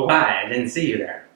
Oh, hi, I didn't see you there.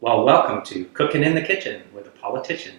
Well, welcome to Cookin' in the Kitchen with a Politician.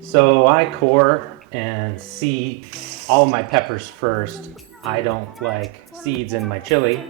So I core and seed all of my peppers first. I don't like seeds in my chili.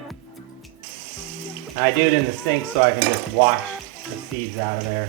I do it in the sink so I can just wash the seeds out of there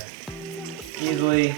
easily.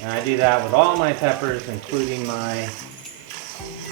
And I do that with all my peppers, including my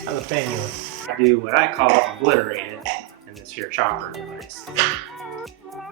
jalapenos. I do what I call obliterate it in this here chopper device.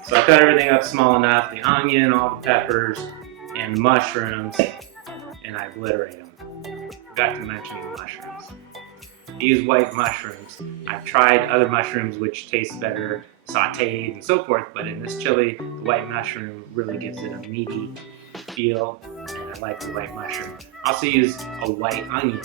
So I cut everything up small enough, the onion, all the peppers, and the mushrooms, and I obliterate them. Forgot to mention the mushrooms. I use white mushrooms. I've tried other mushrooms which taste better, sauteed and so forth, but in this chili, the white mushroom really gives it a meaty feel, and I like the white mushroom. I also use a white onion.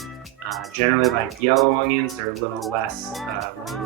Generally, like yellow onions, they're a little less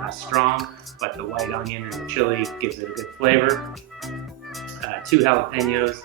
strong, but the white onion in the chili gives it a good flavor. 2 jalapenos.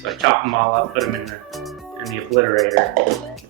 So I chop them all up, put them in the obliterator.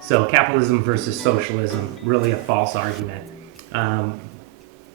So capitalism versus socialism, really a false argument.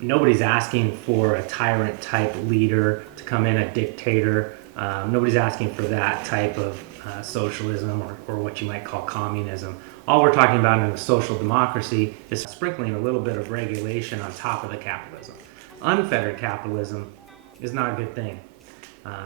Nobody's asking for a tyrant type leader to come in, a dictator. Nobody's asking for that type of socialism or what you might call communism. All we're talking about in a social democracy is sprinkling a little bit of regulation on top of the capitalism. Unfettered capitalism is not a good thing.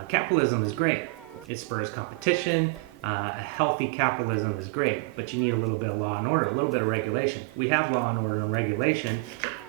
Capitalism is great. It spurs competition. A healthy capitalism is great, but you need a little bit of law and order, a little bit of regulation. We have law and order and regulation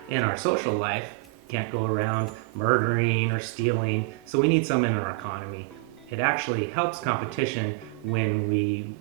in our social life. Can't go around murdering or stealing, so we need some in our economy. It actually helps competition when we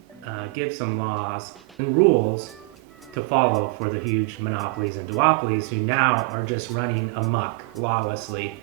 give some laws and rules to follow for the huge monopolies and duopolies who now are just running amok lawlessly,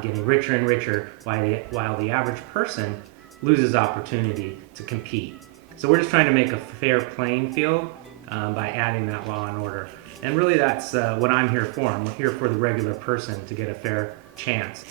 getting richer and richer while the average person loses opportunity to compete. So we're just trying to make a fair playing field by adding that law and order. And really that's what I'm here for. I'm here for the regular person to get a fair chance.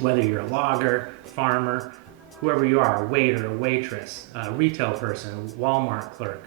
Whether you're a logger, farmer, whoever you are, a waiter, a waitress, a retail person, Walmart clerk,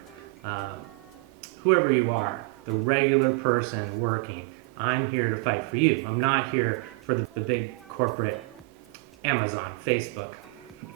whoever you are, the regular person working, I'm here to fight for you. I'm not here for the big corporate Amazon, Facebook,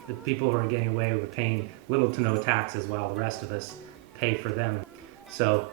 the people who are getting away with paying little to no taxes while the rest of us pay for them. So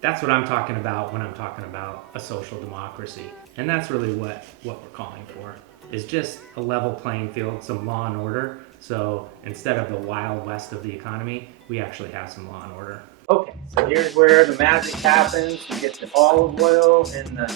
that's what I'm talking about when I'm talking about a social democracy. And that's really what we're calling for, is just a level playing field, some law and order. So instead of the wild west of the economy, we actually have some law and order. Okay, so here's where the magic happens. You get the olive oil in the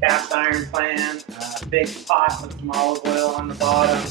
cast iron pan, big pot with some olive oil on the bottom.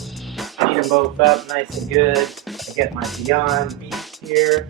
Heat them both up nice and good. I get my Beyond Beef here,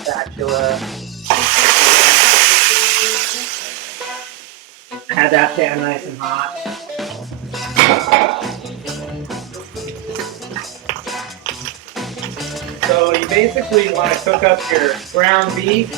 spatula. Had that pan nice and hot. So you basically want to cook up your ground beef.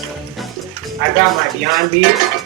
I've got my Beyond Beef.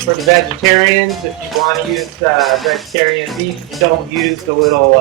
For the vegetarians, if you want to use vegetarian beef, you don't use the little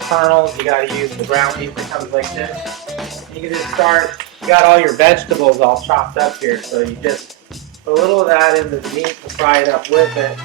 kernels. You got to use the ground beef that comes like this. You can just start. You got all your vegetables all chopped up here, so you just put a little of that into the meat to fry it up with it.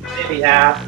Maybe half.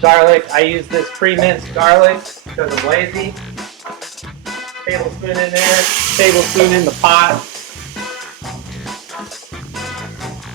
Garlic. I use this pre-minced garlic because I'm lazy. Tablespoon in there, tablespoon in the pot,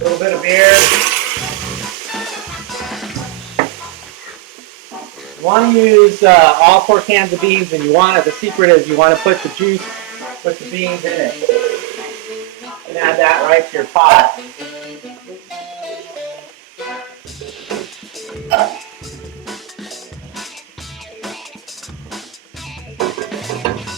a little bit of beer. You want to use all 4 cans of beans, and the secret is you want to put the juice with the beans in it. And add that right to your pot.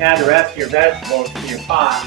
Add the rest of your vegetables to your pot.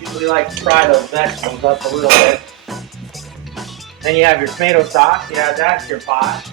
Usually like to fry those vegetables up a little bit. Then you have your tomato sauce, you add that to your pot.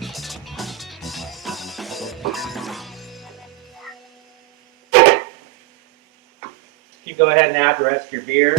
You go ahead and add the rest of your beer.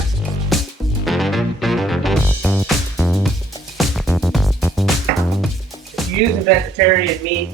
If you use a vegetarian meat,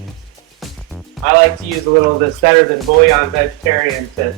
I like to use a little of this Better Than Bouillon vegetarian to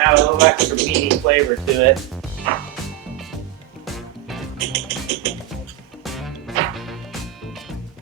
add a little extra meaty flavor to it.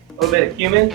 A little bit of cumin,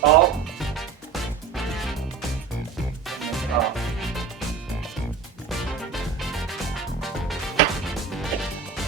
salt,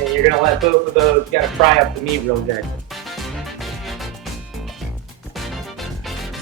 and you're going to let both of those, you got to fry up the meat real good.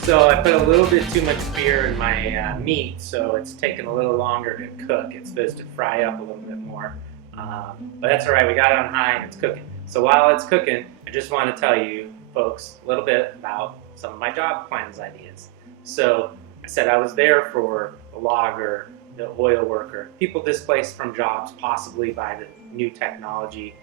So I put a little bit too much beer in my meat, so it's taking a little longer to cook. It's supposed to fry up a little bit more. But that's all right, we got it on high and it's cooking. So while it's cooking, I just want to tell you folks a little bit about some of my job plans ideas. So I said I was there for the logger, the oil worker, people displaced from jobs possibly by the new technology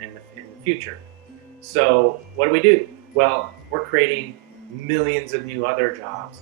in the future. So what do? Well, we're creating millions of new other jobs.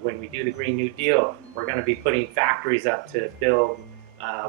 When we do the Green New Deal, we're going to be putting factories up to build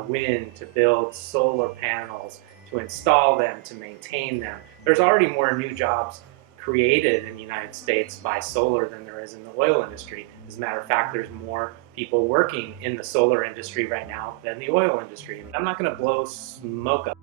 wind, to build solar panels, to install them, to maintain them. There's already more new jobs created in the United States by solar than there is in the oil industry. As a matter of fact, there's more people working in the solar industry right now than the oil industry. I'm not going to blow smoke up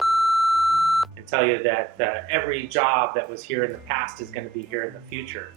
and tell you that every job that was here in the past is going to be here in the future.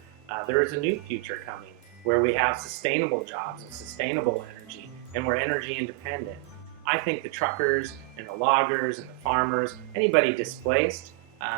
There is a new future coming where we have sustainable jobs and sustainable energy, and we're energy independent. I think the truckers and the loggers and the farmers, anybody displaced,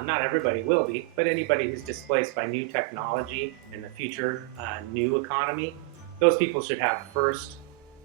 not everybody will be, but anybody who's displaced by new technology in the future new economy, those people should have first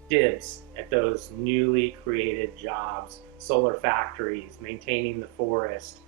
dibs at those newly created jobs, solar factories, maintaining the forest,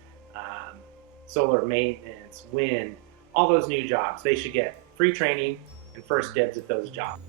solar maintenance, wind, all those new jobs. They should get free training and first dibs at those jobs.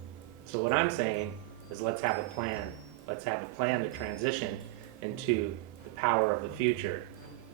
So what I'm saying is let's have a plan. Let's have a plan to transition into the power of the future,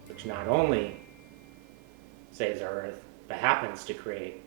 which not only saves our Earth, but happens to create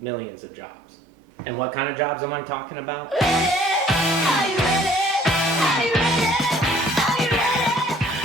millions of jobs. And what kind of jobs am I talking about? Are you ready? Are you ready? Are you ready?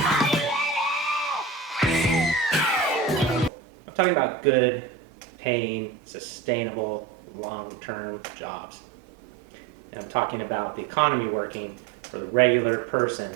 Are you ready? I'm talking about good, paying, sustainable, long-term jobs. And I'm talking about the economy working for the regular person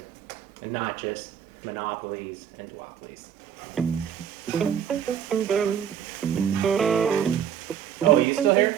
and not just monopolies and duopolies. Oh, are you still here?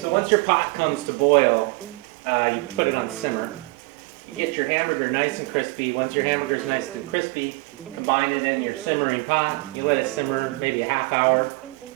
So once your pot comes to boil, you put it on simmer. You get your hamburger nice and crispy. Once your hamburger is nice and crispy, combine it in your simmering pot. You let it simmer maybe a half hour.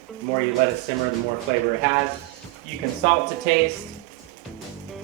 The more you let it simmer, the more flavor it has. You can salt to taste.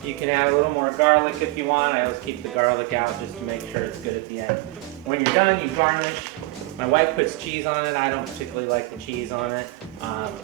You can add a little more garlic if you want. I always keep the garlic out just to make sure it's good at the end. When you're done, you garnish. My wife puts cheese on it. I don't particularly like the cheese on it.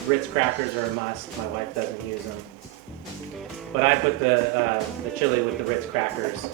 Ritz crackers are a must. My wife doesn't use them. But I put the chili with the Ritz crackers.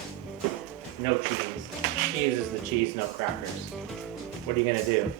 No cheese. She uses the cheese, no crackers. What are you gonna do?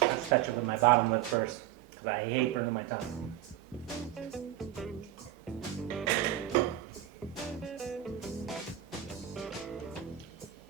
Let's touch it with my bottom lip first, because I hate burning my tongue.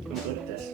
I'm good at this.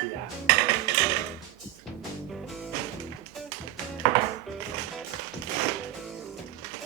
See that?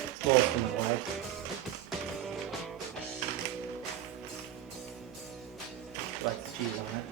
It's both for my wife. Like the cheese on it.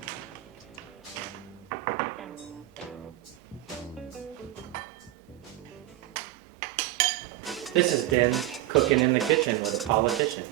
This has been Cooking in the Kitchen with a Politician.